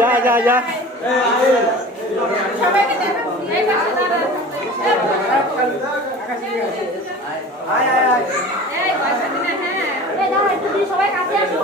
যা যা যা সবাই কাছে আসো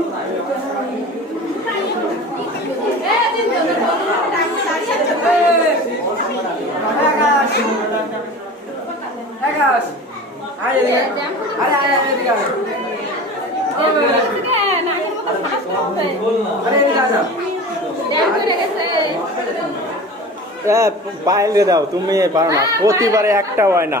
পাইলে দাও তুমি পারো না প্রতিবারে একটা হয় না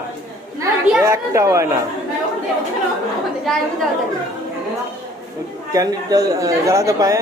একটা হয় না ক্যান্ডিডেট জ্বালাতে পায়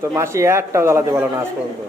তো মাসি একটাও জ্বালাতে পারলো না আজ পর্যন্ত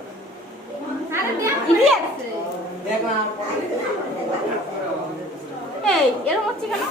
এই এরকম হচ্ছে কেন